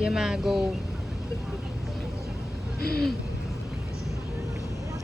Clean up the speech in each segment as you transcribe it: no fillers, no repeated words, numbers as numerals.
Yamago.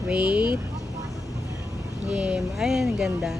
Wait. Yeah, ayan, ganda.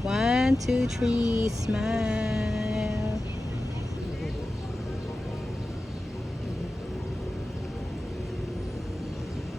1, 2, 3, smile.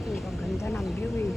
Ang ganda ng view eh.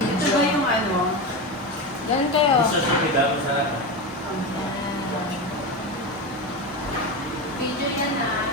Ito ba yung ano? Diyan kayo. Video yan ah.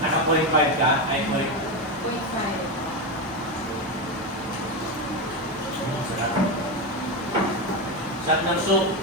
Naka 0.5 ka? Ay, 0.5. 0.5. Shot ng soup.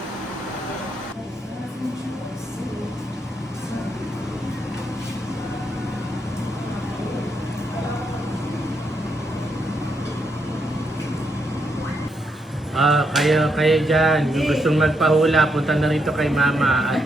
Kaya dyan, yung gustong magpahula, punta na rito kay Mama. At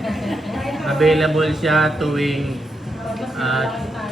available siya tuwing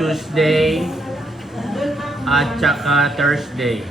Tuesday at saka Thursday.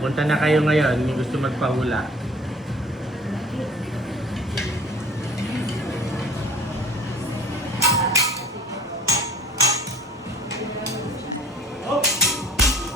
Punta na kayo ngayon, yung gusto magpahula.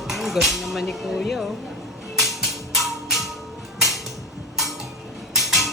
Ang galing naman ni Kuya oh.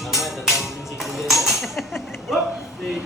Mama, tatawagin si Kuya dyan. Okay,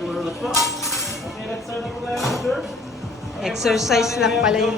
let's start up with that. Exercise lang pala yun.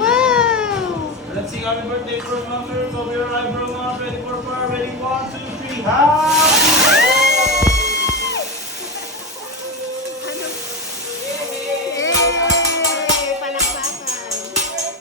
Wow! Let's sing happy birthday for Mom, sir. Cover your eyebrow, Mom. Ready for fire. Ready, 1, 2, 3. Happy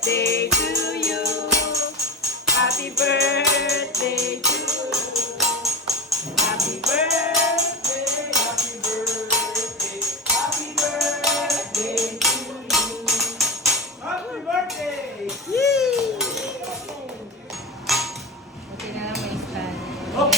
Day to you. Happy birthday to you. Happy birthday, happy birthday, happy birthday to you. Happy birthday! Buti na lang may stand. Oh!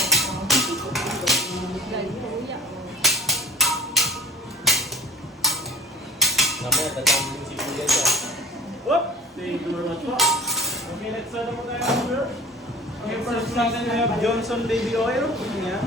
Mamaya, tatawagin si Kuya dyan. Whoop! Thank you very much po. Okay, let's start up with that, sir. Okay, first natin we have Johnson Baby Oil. Yeah.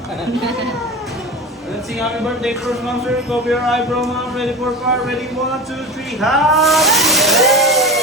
Let's sing happy birthday first, Mom, sir. Cover your eyebrow, Mom. Ready for fire. Ready, 1, 2, 3. Happy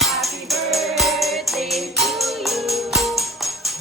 Happy birthday to you.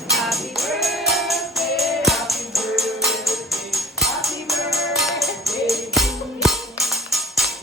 Happy birthday, happy birthday, happy birthday to you.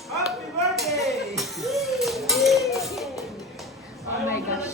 Happy birthday! Oh my gosh.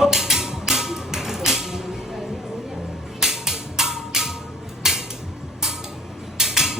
Oh!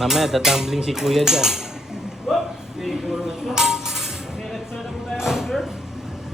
Mamaya, tatambling si Kuya dyan. Whoop! Thank you very much po. Okay, let's start up with that, sir.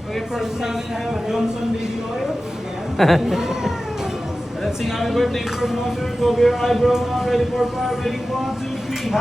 Okay, first natin I have Johnson Baby Oil. Yeah. Let's sing happy birthday for Mom, sir. Cover your eyebrow, Mom. Ready for fire. Ready, 1, 2, 3.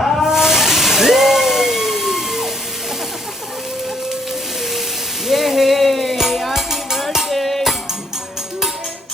Yay! Happy birthday!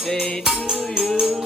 Day to you.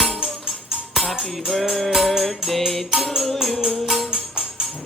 Happy birthday to you.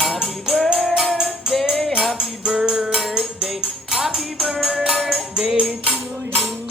Happy birthday, happy birthday, happy birthday to you.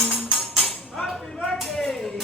Happy birthday!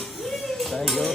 Tayo.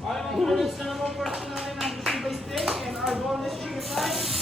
Alright, for this naman first natin ang Basiba steak and our boneless chicken thighs.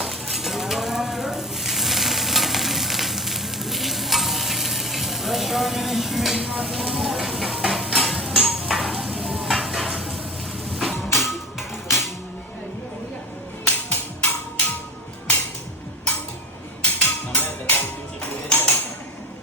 Let's go ahead and make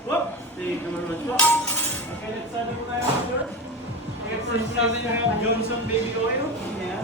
Whoop! Thank you very much po. Okay, let's start with that, sir. Okay, first natin you have Johnson Baby Oil. Yeah.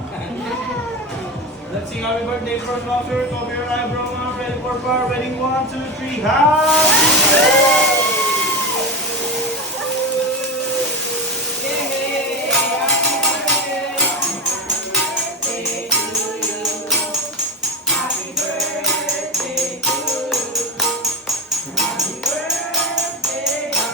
Let's sing happy birthday first, Mom, sir. Cover your eyebrow, Mom. Ready for fire. Ready, 1, 2, 3. Happy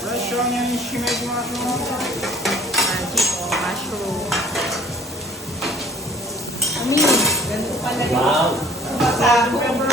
Fresh onion shimmered mushroom. Magic o mushroom. Ganito pala yun. Wow! Salt and pepper.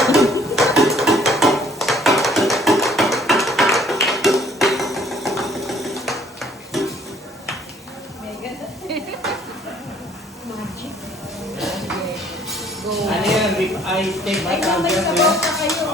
Go. Ano yan? Rib eye steak ba? Ikaw may sabaw pa kayo.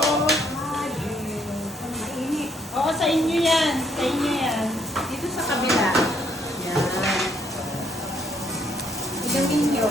Oo, sa inyo yan. Sa inyo yan. Dito sa kabila. Yan. Ilamin nyo.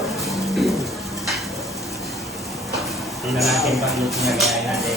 Tingnan natin pang luto na gaya natin.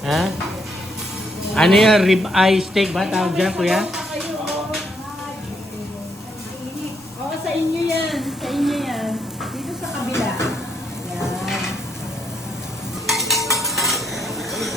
Ha? Ano yan? Rib eye steak ba? Tawag dyan, kuya? Oo, sa inyo yan. Sa inyo yan. Dito sa kabila. Yan.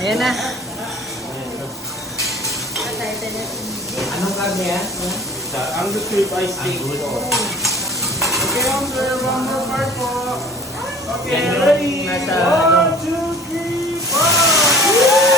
Ayan na. Anong karne yan? Ang rib eye steak po. Okay, sir. One more part po. Okay, Yan yung ready? nasa, 1, 2, 3, 4!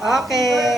Okay.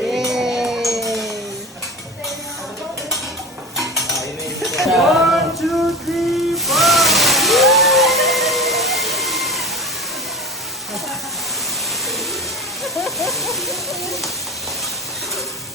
Yay! 1, 2, 3, 4!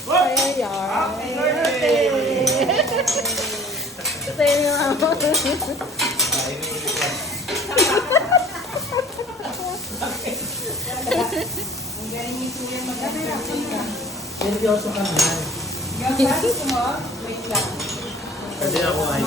There you are. Happy birthday! There you are. Ang galing ni Kuya mag-entertain. Seryoso ka naman. Yung gusto mo, wait lang. Kasi ako ay...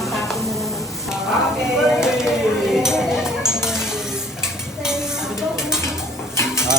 Happy birthday!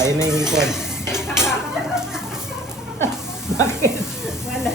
Yun na yung hipon. Wala.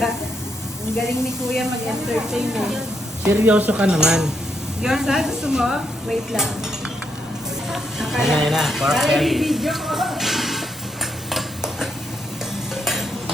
Ang galing ni Kuya mag-entertain eh. Seryoso ka naman. Yung gusto mo, wait lang. Yan na. Pork Kala belly. yung video ko.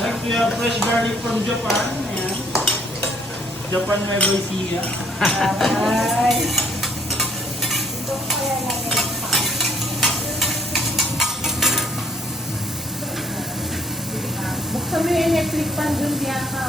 Next, we have fresh garlic from Japan. Ayan. Japan Nueva Ecija. Ay. Buksan mo yung electric pan dun diya ka.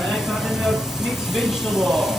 Next natin we have mixed vegetable.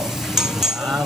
Wow.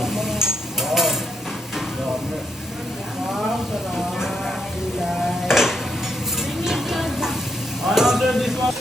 Wow, sarap. Gulay. Another this one.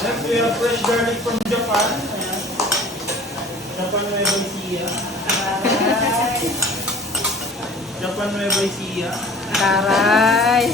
Next, we have fresh garlic from Japan. Ayan. Japan Nueva Ecija. Ay. Japan Nueva Ecija. Taray.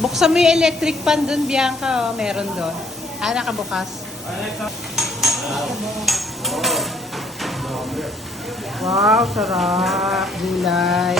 Buksan mo yung electric pan dun, Bianca. Oh, meron doon. Nakabukas. Next, Wow, sarap. Gulay.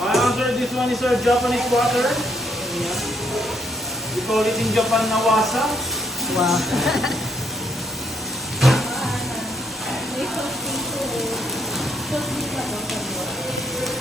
another this one is our Japanese water. Ayan. We call it in Japan nawasa. Wow.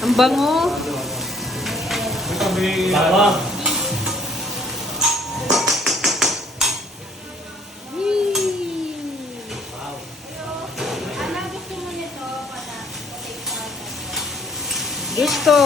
Ang bango. Sabi, Bawang. Gusto.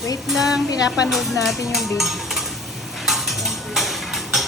Wait lang, pinapanood natin yung video.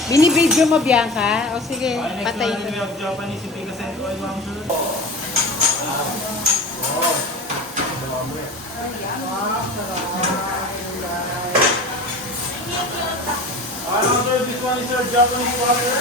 Binibidyo mo, Bianca? O sige, next patay natin we ko. have Japanese Ipikasen oil lamser. Another this one is our Japanese water.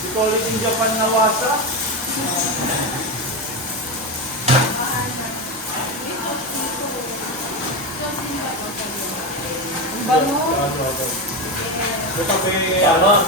We call it in Japan nawasa. Bango. Bawang.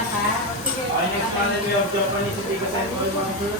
Bianca? O, sige. Okay, next natin we have Japanese Tika Sento Oil, mga sir.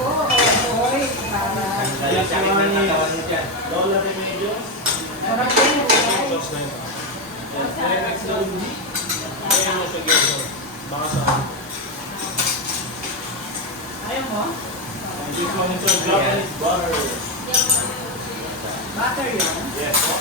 Oo, boy. Para. Next one is Lola Remedios. Sarap yan, guys. Yes, next one is Ayan mo sa gildo. Baka saan. Ayaw mo? And this one is your Japanese butter. Butter yun? Yes, po.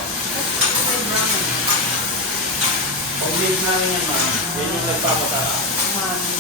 Pag-leave namin yan, ma'am. Yan yung nagpapatara. Mami.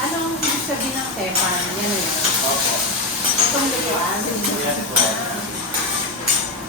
Anong ibig sabihin ng tepan? Yan yun. Opo. Itong lutuan. Yes, po.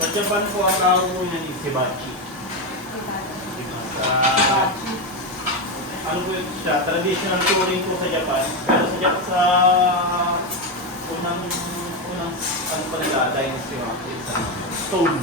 Sa Japan po, ang tawag po niyan is hibachi. Sa, ano po yun siya, traditional touring po sa Japan. Pero sa Japan, sa unang ano pa nila, dynasty mga is stone.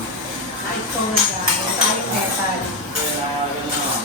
Ay, ito nga gano'n. Ay, tepan. Kaya gano'n naman.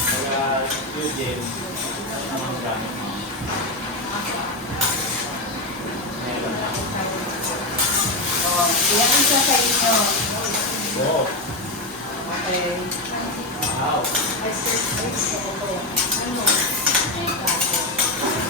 Kaya Eugene, ano naman gamit mo. Meron na. Yan isa sa inyo. Oo. Okay. Wow. Ay, sir. Ano?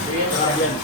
Sige, yan.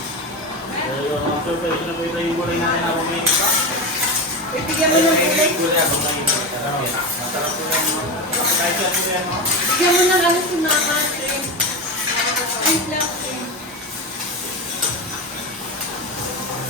So, after pwede na po ito yung gulay natin na bumili pa. Bibigyan mo ng kulay. Masarap po yan. Kahit yan po yan, no? Bigyan mo ng ano si Mama. Ay, lang.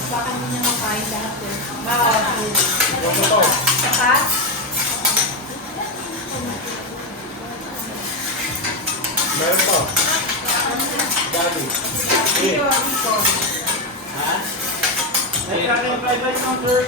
Baka hindi niya makain lahat eh. Ito. Saka? Meron po. Gabi. Dito, dito. Ha? Next natin yung fried rice, no, sir?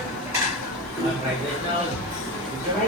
Fried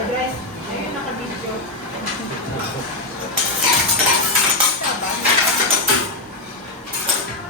rice. Ayun, naka-video.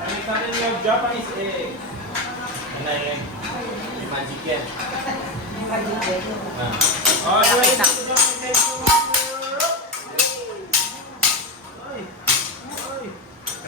Next natin yung Japanese egg. Ano yan? Magic yan. Magic egg. Okay, ready to Japanese egg, sir? Ay. Ay.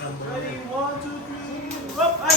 Ready, 1, 2, 3. Up! Ay!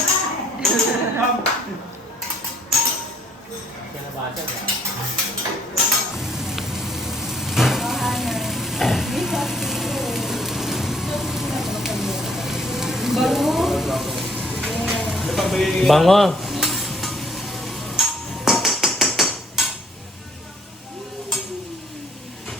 Bango.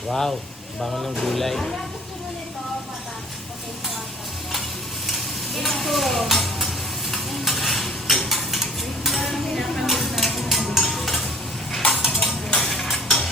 Wow, bango ng gulay.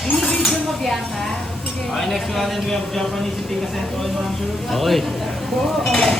Ini-video mo, Bianca. Sige. Okay, next natin we have Japanese Tika Sento Oil, mga sir. Oy,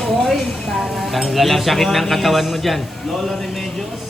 Oy, para. tanggal ang sakit ng katawan mo dyan. Lola Remedios.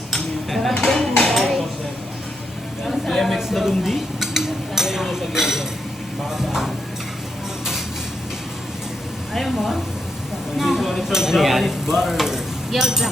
Sarap yan, guys. Lemex na lundi. Kaya mo sa gildo. Baka saan. Ayaw mo? And this one is your Ano yan? Japanese butter. Gyoza.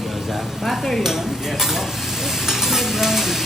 Gyoza. Butter yun. Yes, no? May brownie.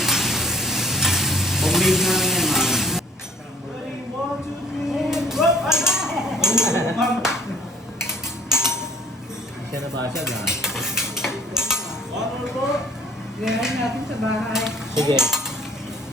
Homemade namin yan, ma'am. Ready, 1, 2, 3. Up! Ay! Ma'am. Siya na ba siya? Honor po. Gawin natin sa bahay. Sige.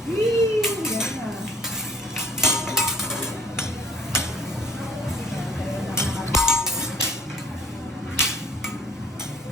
Whee! Yan na.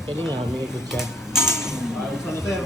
Kaya nga, may ikot siya. Ayos na sir.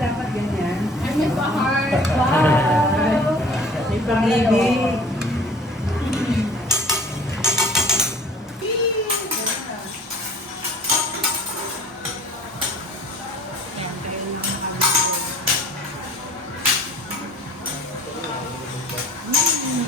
Dapat ganyan. Ay, may pa-heart. Wow! May pag-ibig.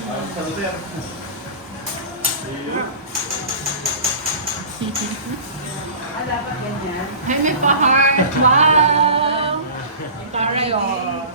Ayos na sir. Dapat ganyan. Ay, may pa-heart. Wow! Taray, oh.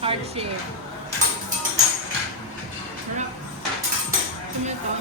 Heart shape. Sarap. Sino ito?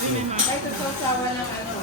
Uy, may mga. Ay, sasawa lang ano.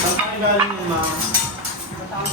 Saan kayo galing yan, ma'am? Ay,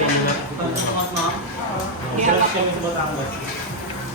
kamo na. Branch kami sa Batangas.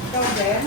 Ikaw din?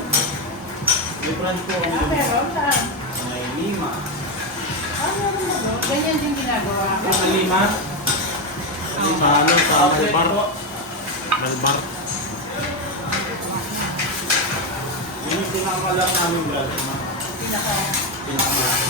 May branch po kami. Meron? Saan? May Lima. Meron mo doon? Ganyan din ginagawa. Sa Lima? Sa ano, sa Malbar. Malbar. Yun yung pinakamalaki namin branch. Pinaka. Pinakamalaki.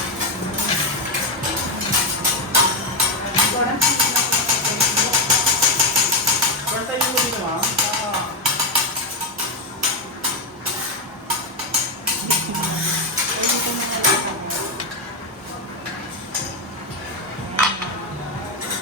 First time mo dito, ma'am?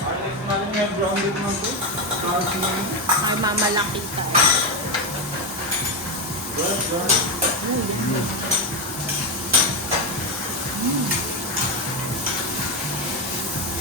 Alex, malam niya grounded naman to. Cards mo. Ay, mamalaki ka. Well.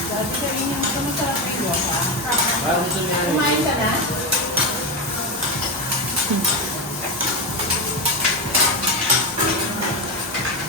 Dati ka rin yung sumasarap yung dosa. Parang gusto niya. Kumain ka na?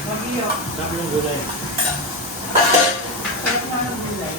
Mag-iyo. Sabi yung gulay. Sarap na ng gulay.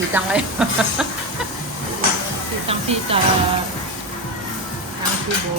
Sitang kayo. Sitang-sita. Ang tubo.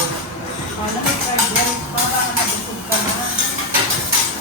Kala may fried rice. Parang nabusog ka na.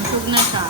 Busog na siya.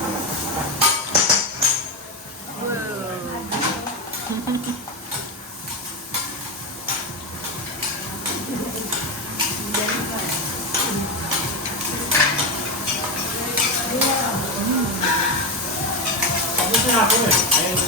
Gusto niya ako eh. Ayun.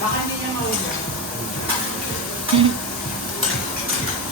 Baka hindi niya maubos.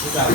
Ikaw.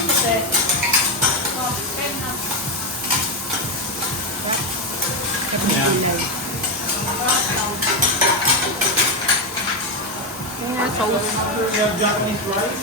Kasi, Yung nga sauce. You have Japanese rice?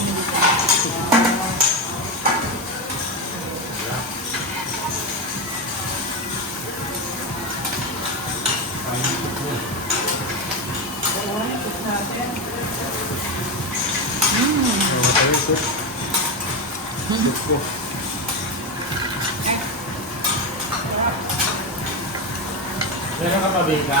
Meron ka pa bika?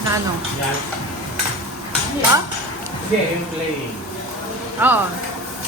Sa ano? Yan. Ha? Hindi, yung plain. Oo.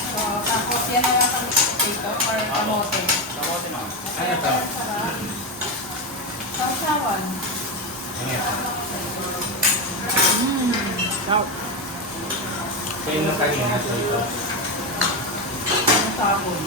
so, tapos yan na lang ang potato or kamote. Kamote ma'am. Ano ito? Sausawan. Ano ito? Sarap. Plain na kanina sa ito. Ang sabon.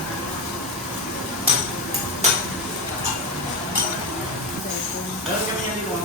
Meron kami yan dito.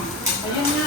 Ayun nga.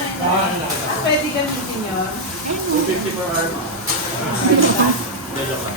Pwede gamitin yun. 250 per hour. Dalo ka.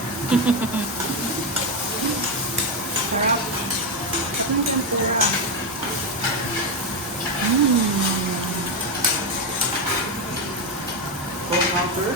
Coke counter.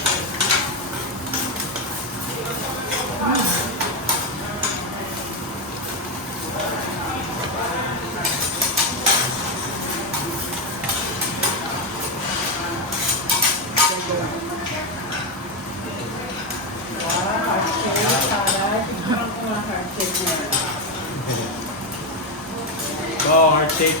Oo, heart shape.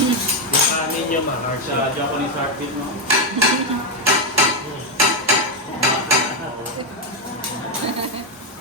Yung medium heart shape. Sa Japanese heartbeat mo.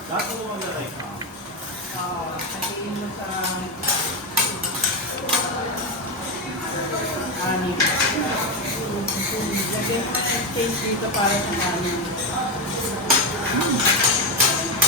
Lahat mo naman na like. Hatiin mo sa anim. Lagyan mo ng change dito para sa anim.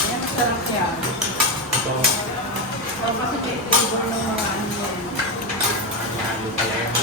Yan, masarap yan. Ito. O, kasi may flavor ng mga ano yan. Halo pala yan.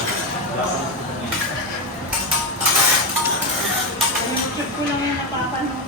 Check ko lang yung napapanood.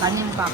Kanin pa.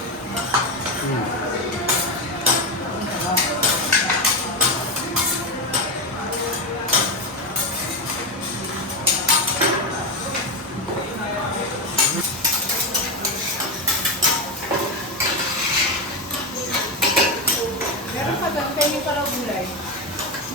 Meron ka doon, kayo yung parang gulay.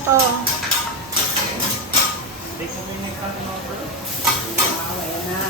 Oo. Ayan na.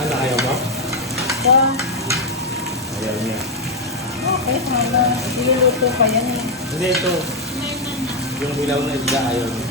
Ano, ayaw mo? So, Ayaw niya. okay, sana. Iluluto pa yan eh. Hindi, ito. Yung ilaw na isda, ayaw niya.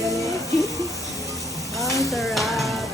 Yan ulit. Ang sarap.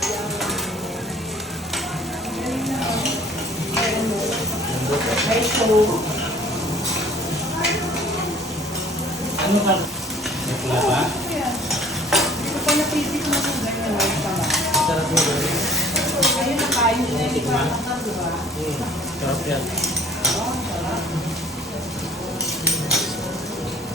May show. Ano ka? May pula pa? Hindi ko pa napisip na kung ganyan lang pala. Sarap mo ba? Ayun na kain nila. Hindi ko nakakar, di ba? Sarap yan.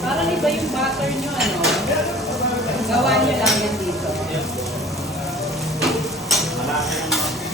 Parang iba yung butter nyo, ano? Gawa nyo lang yan dito.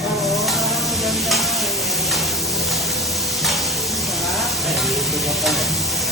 Oo, ganda na eh.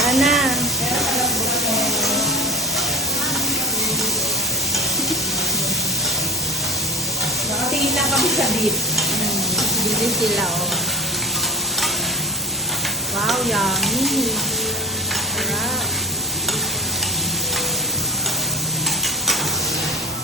Ana. Nakatingin lang kami sa beef. Bili sila, oh. Wow, yummy. Sarap.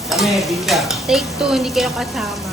Kami, bika. Take 2, hindi kayo kasama.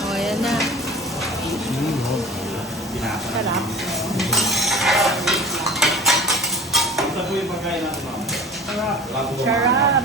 Oh, ayan na. Sarap. Ito po yung pagkain natin, ma'am. Sarap. Sarap.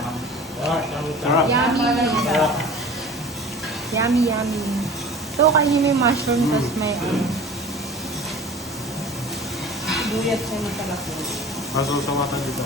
Sarap. Yummy. Yummy, yummy. So, kainin mo yung mushroom, tapos may Duyat siya ng talako. Masasawatan dito.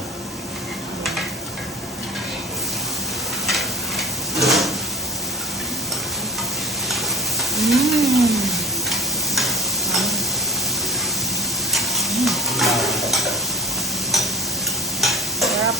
sarap.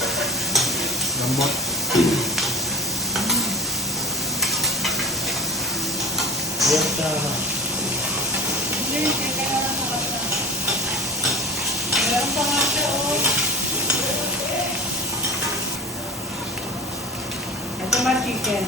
Lambot. Yan sa... Meron pa nga siya, oh. Ito ba chicken?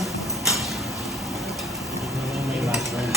May last one.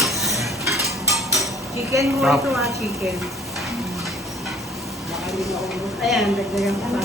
Chicken mo Sarap. ito ah, chicken. Baka hindi maubos. Ayan, dagdagan ko pa.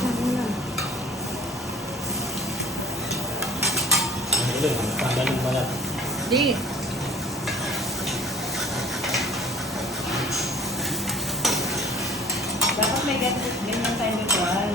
Ano ulit? Tanggalin balat. Di. Dapat may ganyan tayo ritual.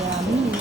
Yummy.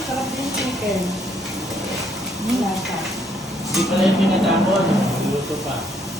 Sarap din yung chicken. Lasa. Hindi pala yung pinagkakon. Luto pa.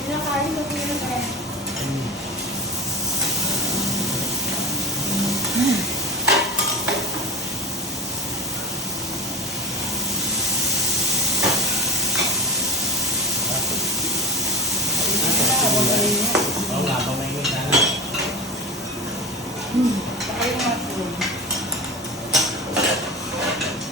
Pinakain na po yun eh.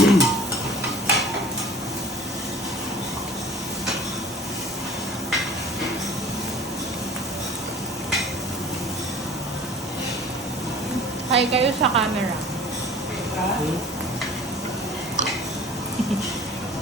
Hi kayo sa camera.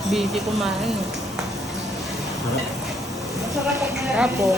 Busy kumain. Eh. Apo.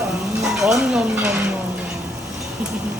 Om nom nom nom.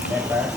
Pepper.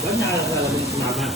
Ba't nakakalamin si mama?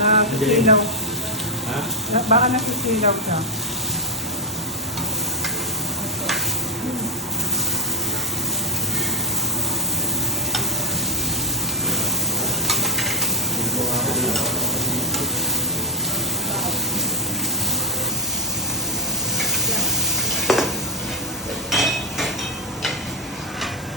Nasisilaw. Ha? Baka nasisilaw siya.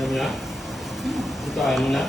Sabi na? Ito ayaw mo na?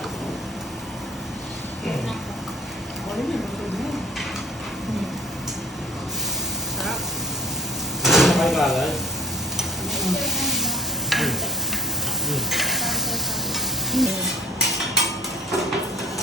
Ano kayo kagal?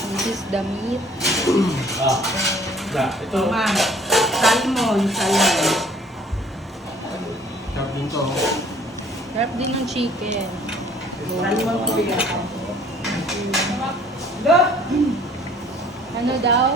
This is the meat. Ah. Ito. Ma, salmon, salmon. Sarap din to. Sarap din ng chicken. Salmon ko yan. Ano daw?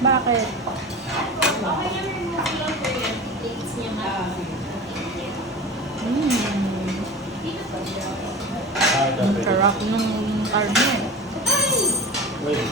Bakit? Ang sarap ng karne. Wait.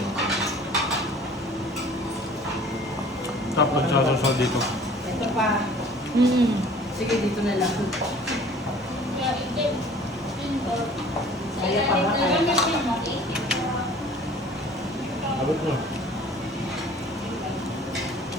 Sarap nagsasasal dito. Ito pa. Sige, dito na lang. Kaya pa ba? Abot mo.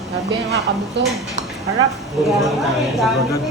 Sabi ng kakabutog. Harap. Puro lang tayo sa product.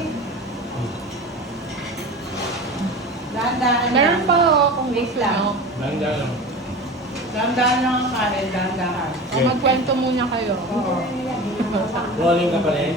Dahan-dahan Meron lang. pa ako kung Wait gusto lang. nyo. Dahan-dahan lang. Dahan-dahan lang ang kanin, dahan-dahan. O magkwento muna kayo. Oo. Rolling ka pa rin.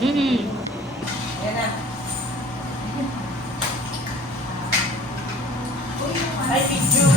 Yan na. Ay, picture.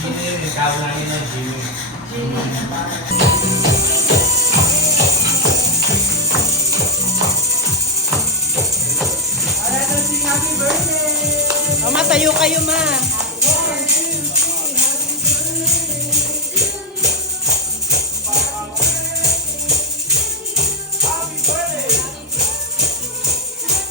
Jimmy, ikaw namin na Jimmy. O, matayo kayo, ma.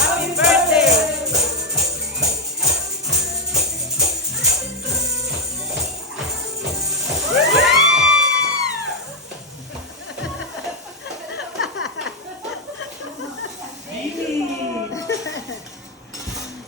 Happy birthday!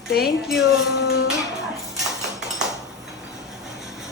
Thank you.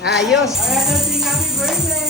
Ayos. Happy birthday.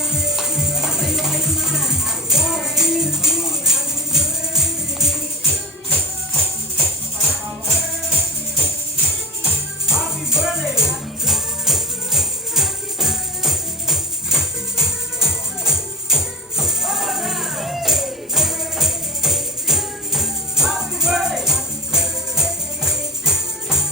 Thank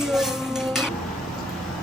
you.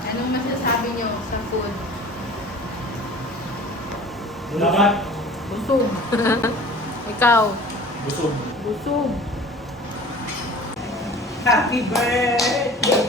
Anong masasabi niyo sa food? Dapat. Busog. Ikaw? Busog. Busog. Happy birthday!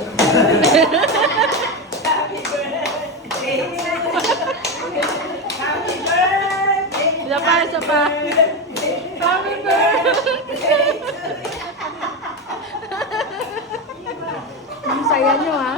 Happy birthday! Happy birthday! Isa pa, isa pa. Happy birthday! Ang saya niyo, ha?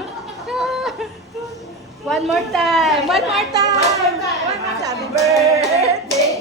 One more time! One more time! Happy birthday!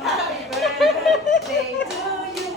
Happy birthday to you!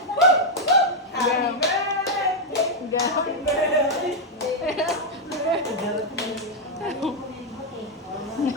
Happy birthday! Happy birthday!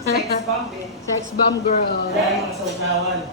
Sex bomb eh. Sex bomb girl. Mga sausawan.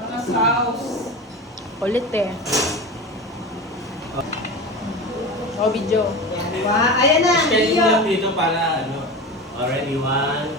Mga sauce. Ulit eh. O, video. Wow, ayan na. Schedule Iyo. lang dito para ano, already one.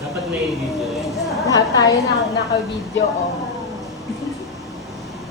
Dapat may video rin. Lahat tayo na naka-video, oh.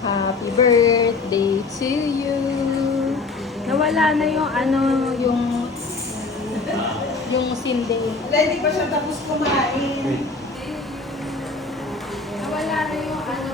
Happy birthday to you. Nawala na yung ano, yung sindi. Wala, hindi pa siya tapos kumain. Nawala na yung ano,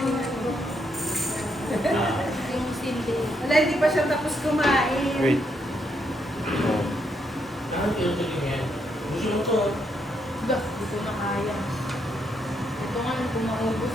yung sindi. Wala, hindi pa siya tapos kumain. Wait. Dapat tinutuloy yan. Gusto mo to. Bah, hindi ko na kaya. Ito nga, hindi ko maubos.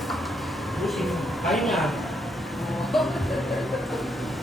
Gusto mo. Kaya nga.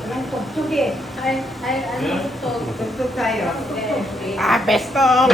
Walang tugtog eh. Ay, ano ito? Tugtog tayo. Eh, Bestong!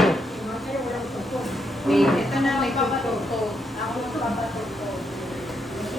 wait, ito na may tugtog. Papatugtog. Ako magpapatugtog.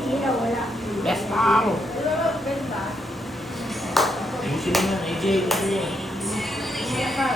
Iya, wala. Bestong! Ganda. Gusto mo yan, AJ. Gusto mo yan. Kaya pa.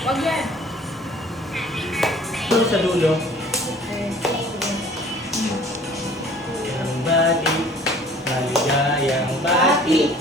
Wag yan. Ito sa dulo. Ang bati. Maligayang bati.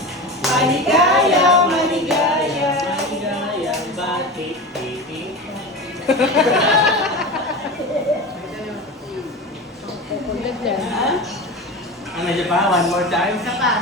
Maligaya, maligaya. Maligayang bati. Titi. Kukulit yan. Ano siya pa? One more time. Isa pa.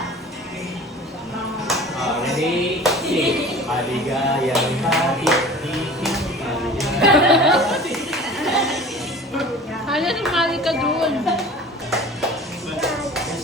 Ready? Sing. Maligayang bati. Titi. Maligayang bati. Ano, sumali ka dun?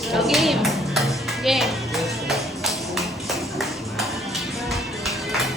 So, game. Game.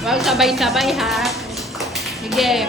Huwag sabay-sabay, ha? Sige.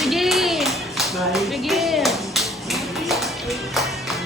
Sige. Sige.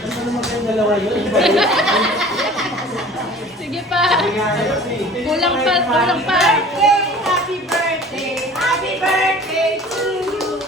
Ano naman kayong dalawa yun? Sige pa. Kulang pa, kulang pa. Birthday, happy birthday, happy birthday to you.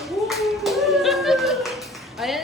Ayan.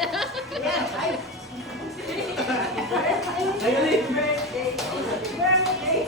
Ayun eh. Birthday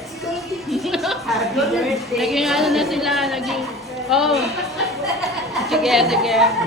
to you. Happy birthday. Naging ano na sila, naging... Oh. Sige, sige. Happy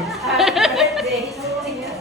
birthday to you.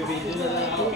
Video na lang ako.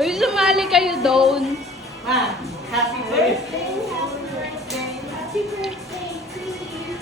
Uy, sumali kayo doon. Ma, happy birthday, happy birthday, happy birthday to you.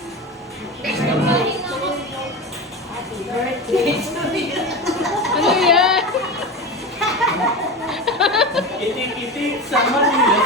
Happy birthday to you. Ano yan? Itik-itik sa Manila.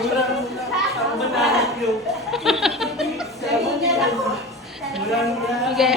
Murang-mura ang banana cue. Itik-itik sa Manila. Murang-mura. Sige.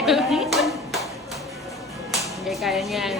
Sige, kaya niyan.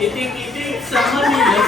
Itik-itik sa Manila.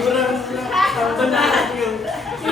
Murang-mura ang banana cue.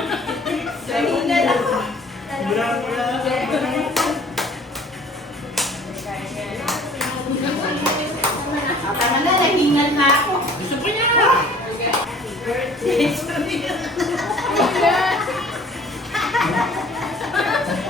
Itik-itik sa Manila. Murang-mura. Tama na, nahingal na ako. Gusto ko niya! Birthday to you.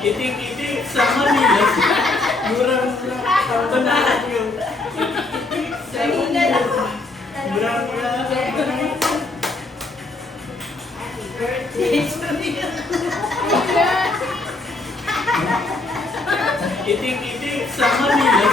Itik-itik sa Manila. Murang-mura ang banana cue. Itik-itik sa Manila. Murang-mura. Birthday to you. Itik-itik sa Manila.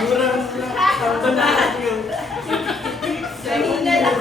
Mura-mura. Pagbanaan yun. Itik-itik sa Manila.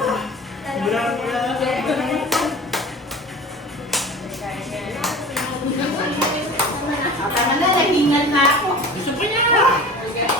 Mura-mura. Tama na, nahingal na ako. Gusto pa niya.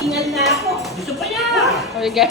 Hingal na ako. Gusto pa niya. Okay, guys.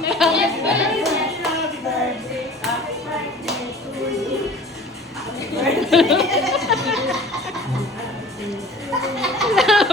May hangit pa.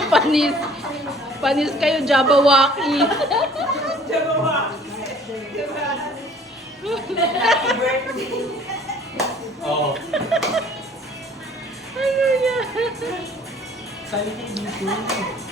Panis. Panis kayo, Jabawaki. Oo. Ano yan?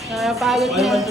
Nakapagod na.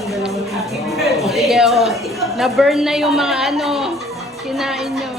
Sige, oh. Na-burn na yung mga ano, kinain nyo.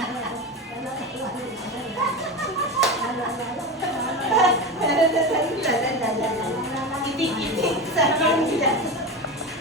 Itik-itik sa kanila.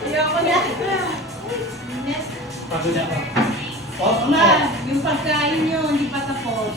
Ayoko na. Pagod ako. Ma, yung pagkain nyo, hindi pa tapos.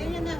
Ganyan na.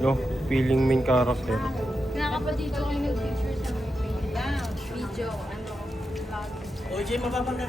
No, feeling main character. Nakakapatid ko kayo nag-picture sa video, ano, vlog. O, Jay, mababa na.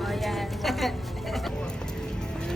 Oh, yan.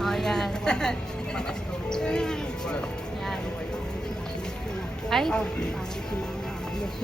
Oh, yan. Yan. Ay,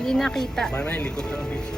hindi nakita. Parang may likod ng bitch.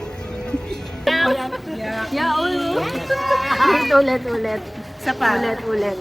Yeah, ulit. Ulit. Sa pa. Ulit.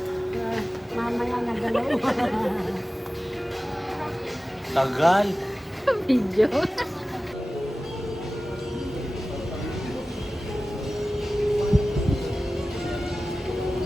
Tagal. Video.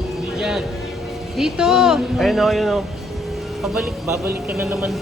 Hindi dyan. Dito. Ayun o, yun o. Babalik ka na naman.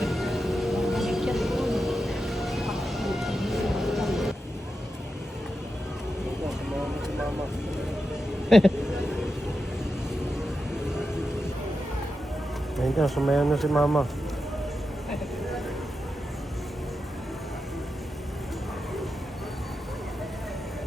Ayun ka, sumayaw na si mama.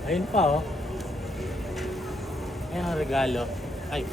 Ayun pa, oh. Ayun ang regalo. Ay.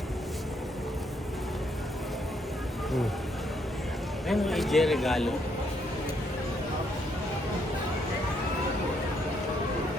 Ayun ang AJ regalo.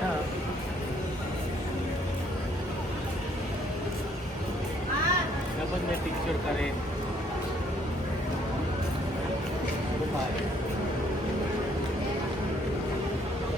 Ah. Dapat may picture ka rin. Babae.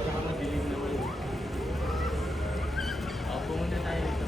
Saka madilim naman. Pumunta tayo dito.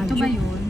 Ito ba yun?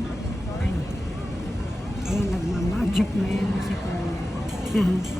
Ayan, nagmamagic na yan si Kuya.